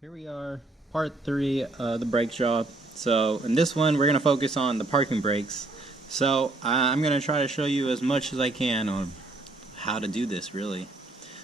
Here we are, part 3 of the brake job. So in this one we're going to focus on the parking brakes. So I'm going to try to show you as much as I can on how to do this really.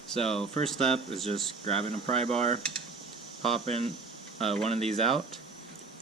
So first step is just grabbing a pry bar, popping one of these out,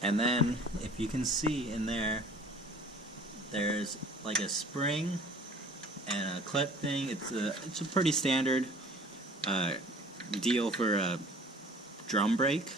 and then if you can see in there, there's like a spring and a clip thing. It's a pretty standard deal for a drum brake.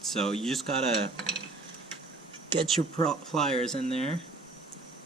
So you just gotta get your pliers in there,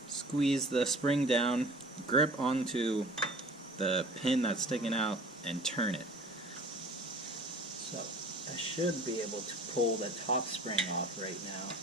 squeeze the spring down, grip onto the pin that's sticking out, and turn it. So I should be able to pull the top spring off right now.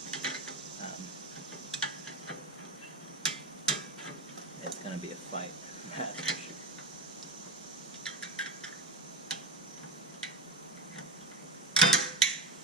It's gonna be a fight, that's for sure.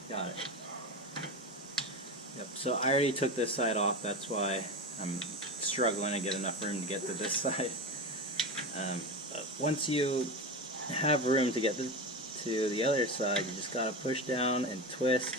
Got it. Yep, so I already took this side off, that's why I'm struggling to get enough room to get to this side. Once you have room to get to the other side, you just gotta push down and twist,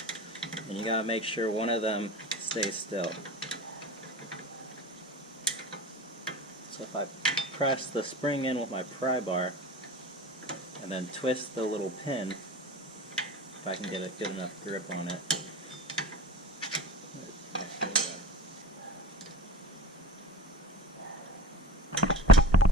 and you gotta make sure one of them stays still. So if I press the spring in with my pry bar, and then twist the little pin, if I can get a good enough grip on it.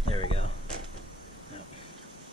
There we go.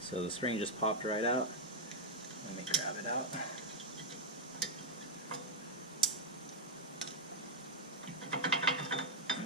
So the spring just popped right out. Let me grab it out.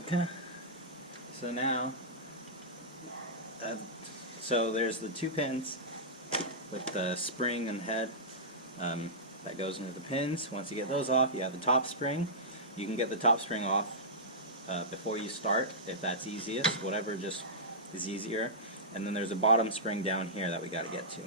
Okay. So now, so there's the two pins with the spring and head. That goes into the pins. Once you get those off, you have the top spring. You can get the top spring off before you start, if that's easiest, whatever just is easier. And then there's a bottom spring down here that we got to get to.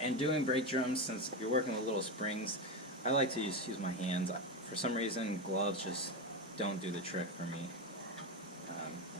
And doing brake drums, since you're working with little springs, I like to just use my hands. For some reason, gloves just don't do the trick for me.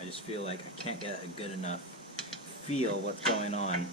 I just feel like I can't get a good enough feel what's going on.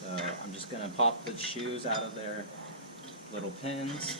So I'm just going to pop the shoes out of their little pins,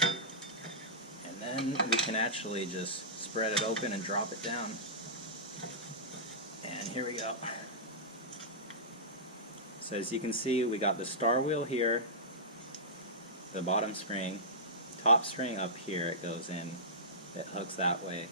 and then we can actually just spread it open and drop it down. And here we go. So as you can see, we got the star wheel here, the bottom spring, top string up here, it goes in, it hooks that way,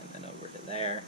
and then over to there.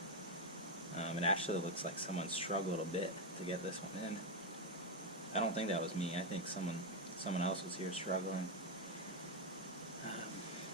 It actually looks like someone struggled a bit to get this one in. I don't think that was me. I think someone else was here struggling.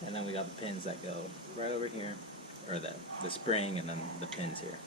And then we got the pins that go right over here, or the spring, and then the pins here.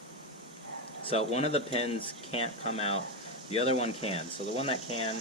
So one of the pins can't come out, the other one can. So the one that can,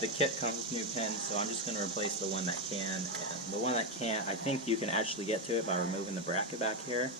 the kit comes with new pins, so I'm just going to replace the one that can. And the one that can't, I think you can actually get to it by removing the bracket back here,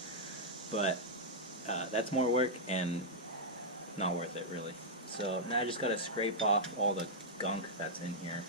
but that's more work and not worth it really. So now I just got to scrape off all the gunk that's in here.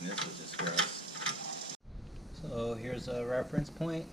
And this is just gross. So here's a reference point,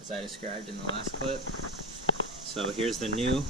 as I described in the last clip. So here's the new.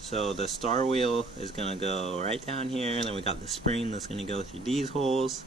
So the star wheel is going to go right down here, and then we got the spring that's going to go through these holes.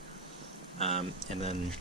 And then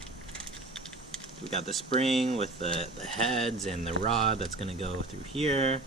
we got the spring with the heads and the rod that's going to go through here,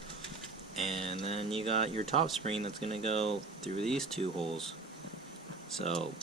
and then you got your top spring that's going to go through these two holes. So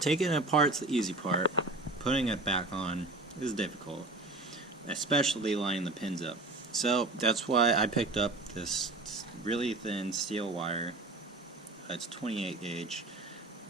taking it apart's the easy part. Putting it back on is difficult, especially lining the pins up. So that's why I picked up this really thin steel wire. It's 28 gauge,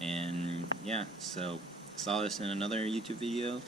and yeah, so I saw this in another YouTube video,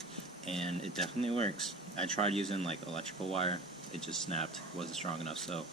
and it definitely works. I tried using like electrical wire, it just snapped, wasn't strong enough, so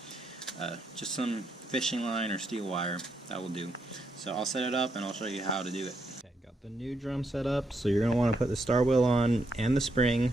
just some fishing line or steel wire, that will do. So I'll set it up and I'll show you how to do it. Okay, got the new drum set up, so you're going to want to put the star wheel on and the spring.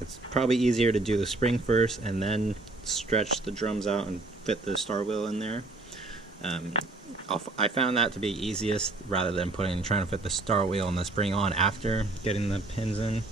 It's probably easier to do the spring first and then stretch the drums out and fit the star wheel in there. I found that to be easiest rather than trying to fit the star wheel and the spring on after getting the pins in.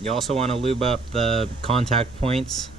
You also want to lube up the contact points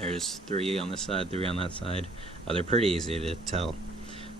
There's 3 on this side, 3 on that side. They're pretty easy to tell.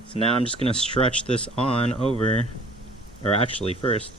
So now I'm just going to stretch this on over, or actually first,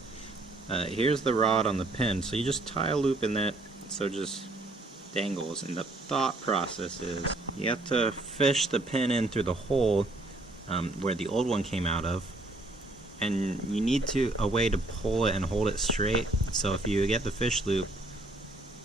here's the rod on the pin. So you just tie a loop in that so it just dangles. And the thought process is you have to fish the pin in through the hole where the old one came out of. And you need a way to pull it and hold it straight. So if you get the fish loop,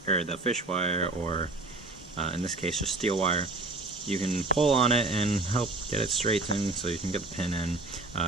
or the fish wire, or in this case just steel wire, you can pull on it and help get it straightened so you can get the pin in.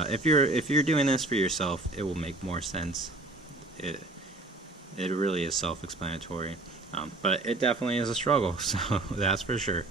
If you're doing this for yourself, it will make more sense. It really is self-explanatory, but it definitely is a struggle, so that's for sure.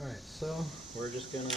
Alright, so we're just gonna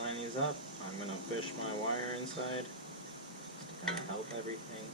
line these up. I'm gonna fish my wire inside just to kind of help everything.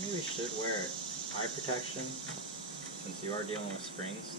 Maybe we should wear eye protection since you are dealing with springs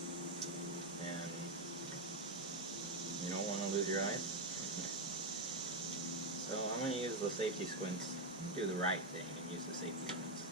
and you don't want to lose your eyes. So I'm going to use the safety squints. Do the right thing and use the safety squints.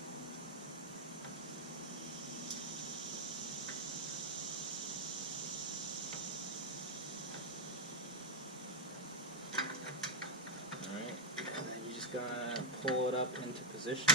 Alright, and then you just gotta pull it up into position.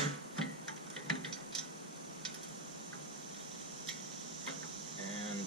And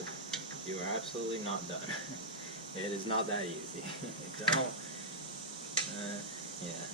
you are absolutely not done. It is not that easy. Yeah.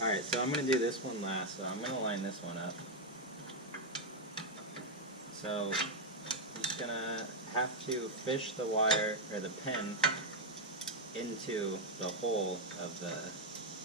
Alright, so I'm going to do this one last, so I'm going to line this one up. So I'm just going to have to fish the wire, or the pin, into the hole of the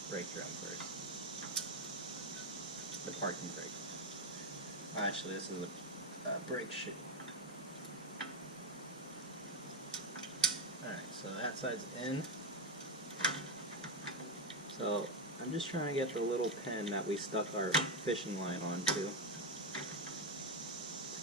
brake drum first. The parking brake. Actually, this is a brake shoe. Alright, so that side's in. So I'm just trying to get the little pin that we stuck our fishing line onto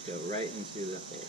to go right into the hole.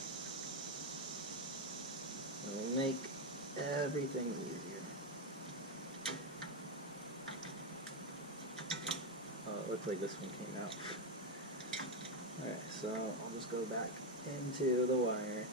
It'll make everything easier. Oh, it looks like this one came out. Alright, so I'll just go back into the wire.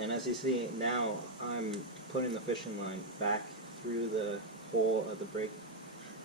And as you see, now I'm putting the fishing line back through the hole of the brake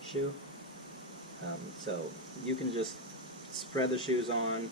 shoe. So you can just spread the shoes on,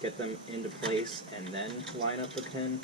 get them into place, and then line up the pin.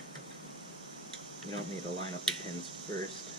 You don't need to line up the pins first.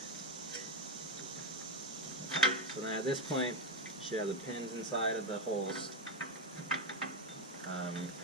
Okay. So then at this point, you should have the pins inside of the holes.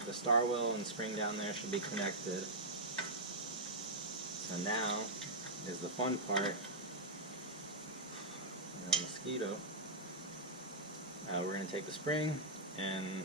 The star wheel and spring down there should be connected. So now is the fun part. Mosquito. We're going to take the spring and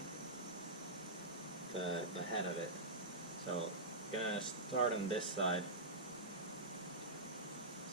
the head of it. So I'm going to start on this side.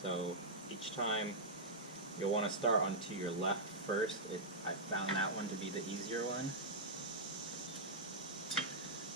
So each time you'll want to start onto your left first. I found that one to be the easier one.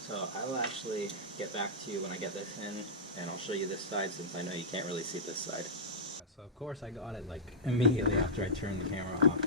So I'll actually get back to you when I get this in, and I'll show you this side since I know you can't really see this side. So of course I got it like immediately after I turned the camera off.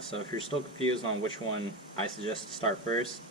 So if you're still confused on which one I suggest to start first,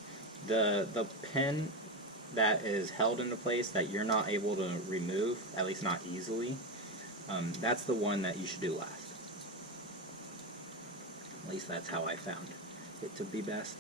the pin that is held into place that you're not able to remove, at least not easily, that's the one that you should do last. At least that's how I found it to be best.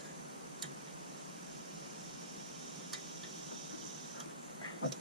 Okay,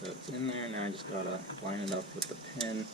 so it's in there, now I just gotta line it up with the pin.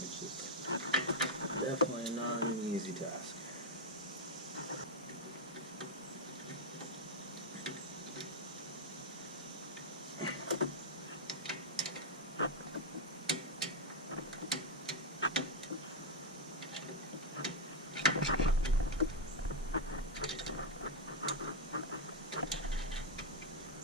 Which is definitely not an easy task.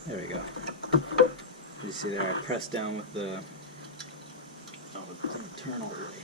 There we go. You see there, I pressed down with the, oh, it doesn't turn all the way.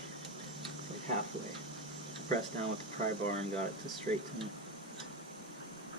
It's like halfway. I pressed down with the pry bar and got it to straighten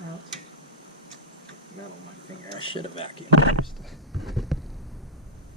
out. metal on my finger. I should have vacuumed first.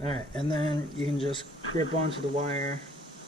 Alright, and then you can just grip onto the wire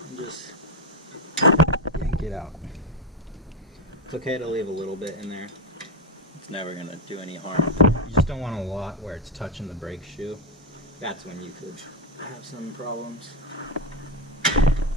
and just yank it out. It's okay to leave a little bit in there. It's never going to do any harm. You just don't want a lot where it's touching the brake shoe. That's when you could have some problems.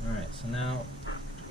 Alright, so now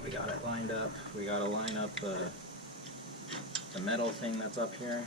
we got it lined up. We got to line up the metal thing that's up here.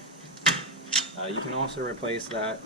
You can also replace that.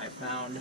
I found,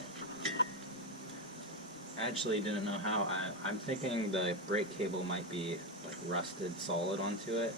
I actually didn't know how. I'm thinking the brake cable might be like rusted solid onto it.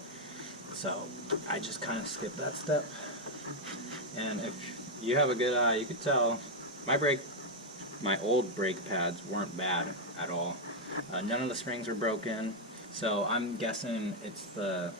So I just kind of skipped that step. And if you have a good eye, you could tell my old brake pads weren't bad at all. None of the springs were broken. So I'm guessing it's the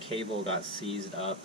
cable got seized up.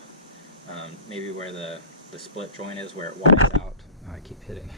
Maybe where the split joint is, where it wires out. Oh, I keep hitting.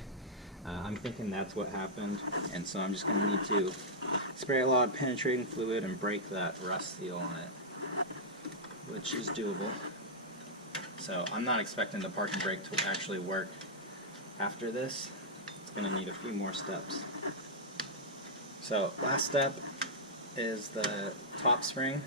I'm thinking that's what happened, and so I'm just going to need to spray a lot of penetrating fluid and break that rust seal on it, which is doable. So I'm not expecting the parking brake to actually work after this. It's going to need a few more steps. So last step is the top spring.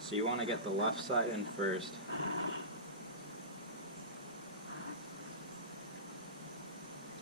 So you want to get the left side in first.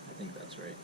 I think that's right.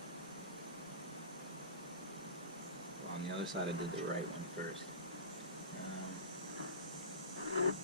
Well, on the other side I did the right one first.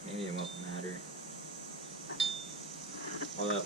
Maybe it won't matter. Although,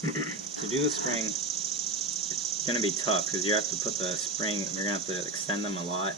to do the spring, it's going to be tough because you have to put the spring, you're going to have to extend them a lot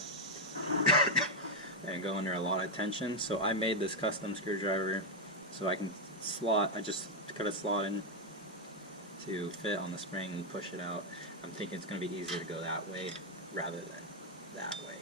and go under a lot of tension. So I made this custom screwdriver so I can slot, I just cut a slot in to fit on the spring and push it out. I'm thinking it's going to be easier to go that way rather than that way.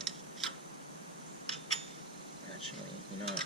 Actually, you know what?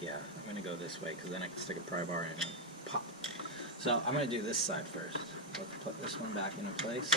Yeah, I'm going to go this way because then I can stick a pry bar in and pop. So I'm going to do this side first. Let's put this one back into place.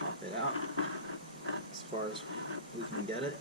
Pop it out as far as we can get it.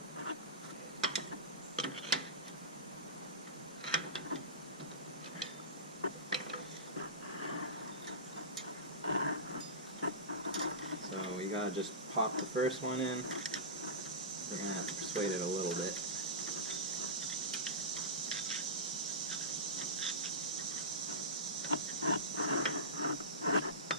So you gotta just pop the first one in. You're gonna have to persuade it a little bit.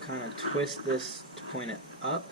Kind of twist this to point it up,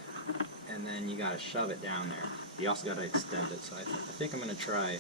and then you gotta shove it down there. You also gotta extend it. So I think I'm gonna try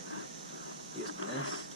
using this.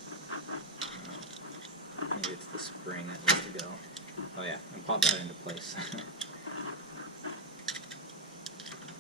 Maybe it's the spring that needs to go. Oh yeah, and pop that into place.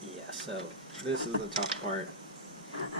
Yeah, so this is the tough part.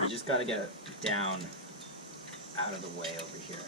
You just gotta get it down out of the way over here.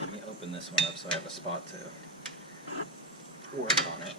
Let me open this one up so I have a spot to work on it.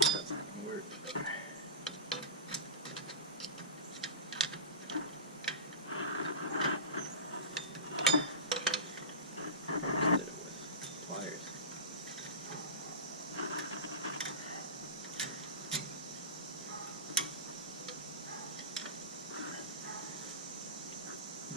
That's not going to work. Did it with pliers.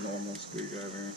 Normal screwdriver.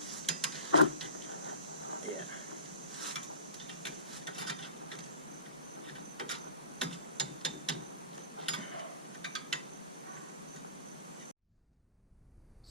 Yeah.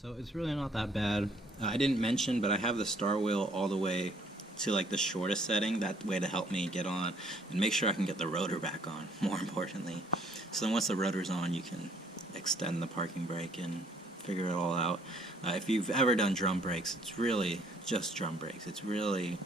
So it's really not that bad. I didn't mention, but I have the star wheel all the way to like the shortest setting, that way to help me get on and make sure I can get the rotor back on, more importantly. So then once the rotor's on, you can extend the parking brake and figure it all out. If you've ever done drum brakes, it's really just drum brakes. It's really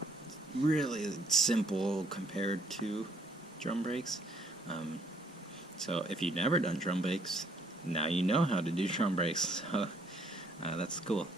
simple compared to drum brakes. So if you've never done drum brakes, now you know how to do drum brakes. So that's cool.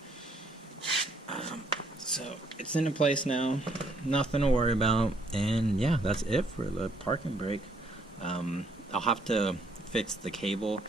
So it's in place now, nothing to worry about, and yeah, that's it for the parking brake. I'll have to fix the cable,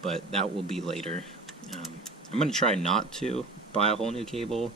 but that will be later. I'm going to try not to buy a whole new cable.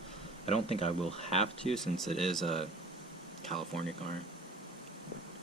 I don't think I will have to, since it is a California car.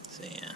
So yeah.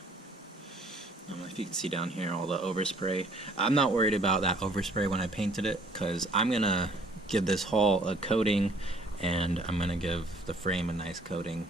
If you can see down here all the overspray. I'm not worried about that overspray when I painted it, because I'm going to give this hull a coating, and I'm going to give the frame a nice coating.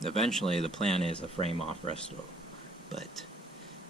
Eventually the plan is a frame off resto, but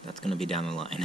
that's going to be down the line.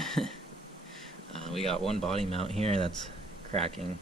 We got one body mount here that's cracking.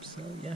So yeah.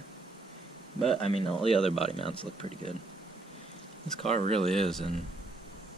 But I mean, all the other body mounts look pretty good. This car really is in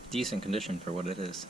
decent condition for what it is.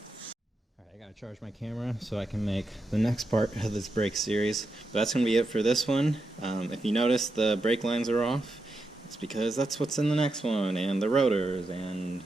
Alright, I gotta charge my camera so I can make the next part of this brake series. But that's gonna be it for this one. If you notice the brake lines are off, it's because that's what's in the next one, and the rotors, and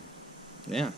yeah.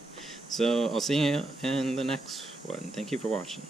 So I'll see you in the next one. Thank you for watching.